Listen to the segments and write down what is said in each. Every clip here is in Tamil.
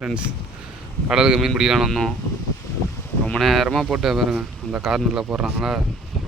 ஃப்ரெண்ட்ஸ், கடலுக்கு மீன் பிடிக்கலான்னு வந்தோம். ரொம்ப நேரமாக போட்டு பாருங்க, அந்த கார்னரில் போடுறாங்களா,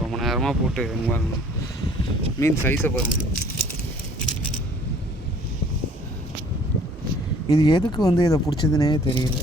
ரொம்ப நேரமாக போட்டு மீன் சைஸை பாருங்க. இது எதுக்கு இதை பிடிச்சதுன்னே தெரியல.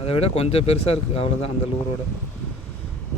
அதை விட கொஞ்சம் பெருசாக இருக்குது, அவ்வளோதான். அந்த லூரோட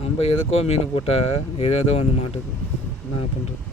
நம்ம எதுக்கோ மீன் போட்டால் ஏதோ மாட்டுது. என்ன பண்ணுறது?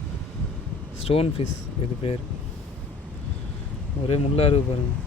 ஸ்டோன் ஃபிஷ் இது பேர். ஒரே முள்ளாக இருக்குது பாருங்கள்.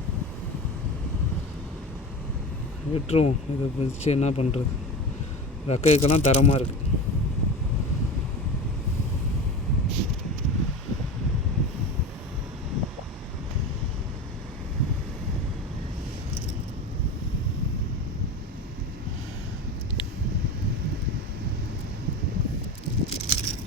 விட்டுருவோம், இதை பிடிச்சி என்ன பண்ணுறது? ரக்கைக்கெல்லாம் தரமாக இருக்குது.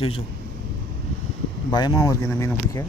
ஜோஜோ பயமாகவும் இருக்குது இந்த மீனை பிடிக்க.